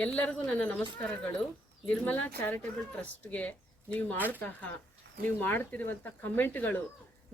ಎಲ್ಲರಿಗೂ ನನ್ನ ನಮಸ್ಕಾರಗಳು. ನಿರ್ಮಲಾ ಚಾರಿಟೇಬಲ್ ಟ್ರಸ್ಟ್ಗೆ ನೀವು ಮಾಡ್ತಿರುವಂಥ ಕಮೆಂಟ್ಗಳು,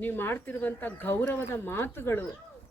ನೀವು ಮಾಡ್ತಿರುವಂಥ ಗೌರವದ ಮಾತುಗಳು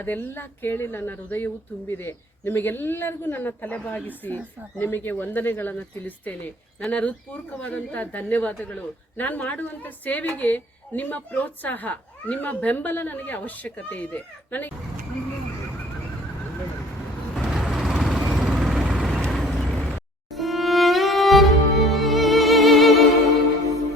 ಅದೆಲ್ಲ ಕೇಳಿ ನನ್ನ ಹೃದಯವು ತುಂಬಿದೆ. ನಿಮಗೆಲ್ಲರಿಗೂ ನನ್ನ ತಲೆಬಾಗಿಸಿ ನಿಮಗೆ ವಂದನೆಗಳನ್ನು ತಿಳಿಸ್ತೇನೆ. ನನ್ನ ಹೃತ್ಪೂರ್ವಕವಾದಂಥ ಧನ್ಯವಾದಗಳು. ನಾನು ಮಾಡುವಂಥ ಸೇವೆಗೆ ನಿಮ್ಮ ಪ್ರೋತ್ಸಾಹ, ನಿಮ್ಮ ಬೆಂಬಲ ನನಗೆ ಅವಶ್ಯಕತೆ ಇದೆ. ನನಗೆ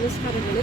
ನಮಸ್ಕಾರಗಳು.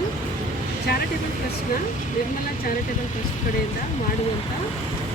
ಚಾರಿಟೇಬಲ್ ಟ್ರಸ್ಟ್ನ ನಿರ್ಮಲಾ ಚಾರಿಟೇಬಲ್ ಟ್ರಸ್ಟ್ ಕಡೆಯಿಂದ ಮಾಡುವಂಥ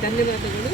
ಧನ್ಯವಾದಗಳು.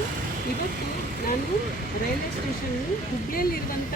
ಇವತ್ತು ನಾನು ರೈಲ್ವೆ ಸ್ಟೇಷನ್, ಹುಬ್ಳಿಯಲ್ಲಿರುವಂಥ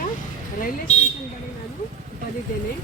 ರೈಲ್ವೆ ಸ್ಟೇಷನ್ ಬಳಿ ನಾನು ಬಂದಿದ್ದೇನೆ.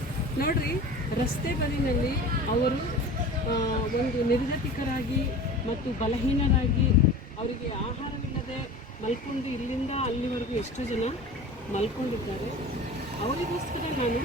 ನೋಡ್ರಿ, ರಸ್ತೆ ಬದಿನಲ್ಲಿ ಅವರು ಒಂದು ನಿರ್ಗತಿಕರಾಗಿ ಮತ್ತು ಬಲಹೀನರಾಗಿ ಅವರಿಗೆ ಆಹಾರವಿಲ್ಲದೆ ಮಲ್ಕೊಂಡು ಇಲ್ಲಿಂದ ಅಲ್ಲಿವರೆಗೂ ಎಷ್ಟೋ ಜನ ಮಲ್ಕೊಂಡಿದ್ದಾರೆ. ಅವರಿಗೋಸ್ಕರ ನಾನು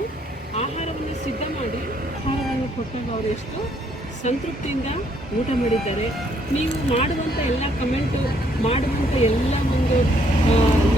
ಆಹಾರವನ್ನು ಸಿದ್ಧ ಮಾಡಿ ಆಹಾರವನ್ನು ಕೊಟ್ಟಾಗ ಅವರು ಎಷ್ಟು ಸಂತೃಪ್ತಿಯಿಂದ ಊಟ ಮಾಡಿದ್ದಾರೆ. ನೀವು ಮಾಡುವಂಥ ಎಲ್ಲ ಕಮೆಂಟು, ಮಾಡುವಂಥ ಎಲ್ಲ ಒಂದು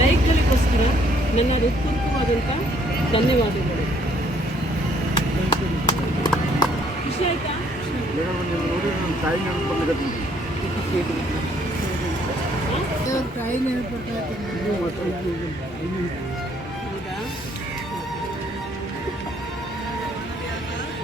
ಲೈಕ್ಗಳಿಗೋಸ್ಕರ ನನ್ನ ಹೃತ್ಪೂರ್ವಕವಾದಂಥ ಧನ್ಯವಾದಗಳು. ಖುಷಿ ಆಯಿತಾ? ಹೌದಾ?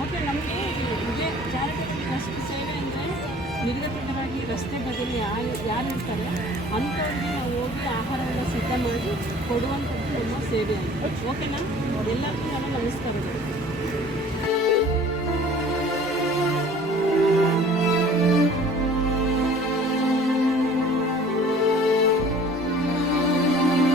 ಓಕೆ. ನಮಗೆ ಇದೇ ಚಾರಿಟೇಬಲ್ ಟ್ರಸ್ಟ್ ಸೇವೆ ಅಂದರೆ ನಿರ್ಗತಿಕರಾಗಿ ರಸ್ತೆ ಬದಿಯಲ್ಲಿ ಯಾರು ಇರ್ತಾರೆ ಅಂಥವ್ರಿಗೆ ನಾವು ಹೋಗಿ ಆಹಾರವನ್ನು ಸಿದ್ಧ ಮಾಡಿ ಕೊಡುವಂಥದ್ದು ನಮ್ಮ ಸೇವೆ ಅಂತ. ಓಕೆನಾ? ಎಲ್ಲರಿಗೂ ನನ್ನ ನಮಸ್ಕಾರಗಳು.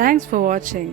Thanks for watching.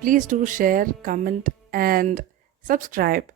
Please do share, comment and subscribe.